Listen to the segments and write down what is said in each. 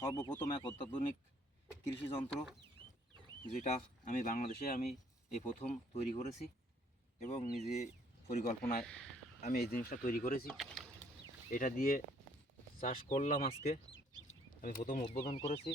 সর্বপ্রথম এক অত্যাধুনিক কৃষি যন্ত্র, যেটা আমি বাংলাদেশে এই প্রথম তৈরি করেছি এবং নিজে পরিকল্পনায় আমি এই জিনিসটা তৈরি করেছি। এটা দিয়ে চাষ করলাম। আজকে আমি প্রথম উদ্বোধন করেছি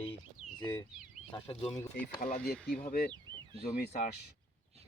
এই যে চাষের জমি, এই ফালা দিয়ে কিভাবে জমি চাষ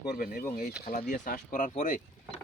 করবেন এবং এই ফালা দিয়ে চাষ করার পরে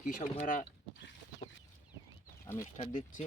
কৃষক ভাইরা, আমি স্টার্ট দিচ্ছি।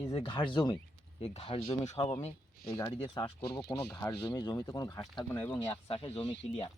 এই যে ঘাস জমি, এই ঘাস জমি সব আমি এই গাড়ি দিয়ে চাষ করব। কোনো ঘাস জমিতে কোনো ঘাস থাকবে না এবং এক চাষে জমি ক্লিয়ার।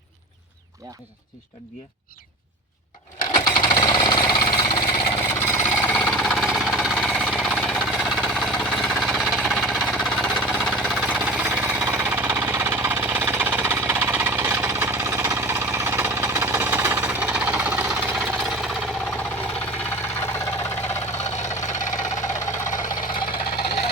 স্টার্ট দিয়ে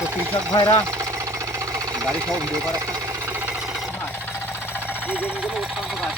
তো কৃষক ভাইরা গাড়ি সব ভিডিও করা, এই জমিগুলো অত্যন্ত গাছ,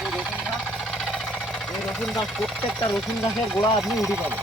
এই রসুন গাছ, প্রত্যেকটা রসুন গাছের গোড়া আপনি উঠে পাবেন।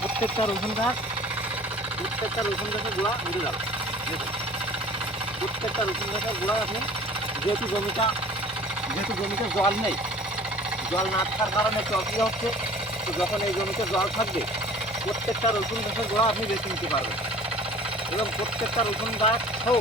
প্রত্যেকটা রসুন গাছের গোড়া উঠে যাবে। প্রত্যেকটা রসুন গাছের গোড়ায় আপনি, যেহেতু জমিতে জল নেই, জল না থাকার কারণে একটু অসুবিধা হচ্ছে, তো যখন এই জমিতে জল থাকবে প্রত্যেকটা রসুন গাছের গোড়া আপনি বেছে নিতে পারবেন এবং প্রত্যেকটা রসুন গাছ সব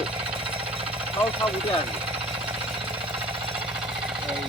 উঠে আসবে। এই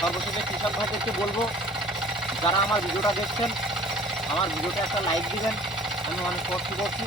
সর্বশেষে কৃষক ভাইদেরকে বলবো, যারা আমার ভিডিওটা দেখছেন, আমার ভিডিওটা একটা লাইক দিবেন। আমি অনেক কষ্ট করছি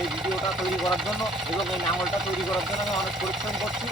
এই ভিডিওটা তৈরি করার জন্য এবং এই নাঙলটা তৈরি করার জন্য আমি অনেক পরিশ্রম করছি।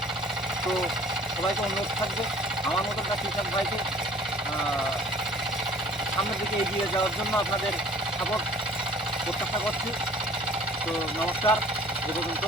তো সবাইকে অনুরোধ থাকবে আমার মতো একটা কৃষক ভাইকে সামনের দিকে এগিয়ে যাওয়ার জন্য আপনাদের সাপোর্ট প্রত্যাশা করছি। তো নমস্কার, এ পর্যন্ত।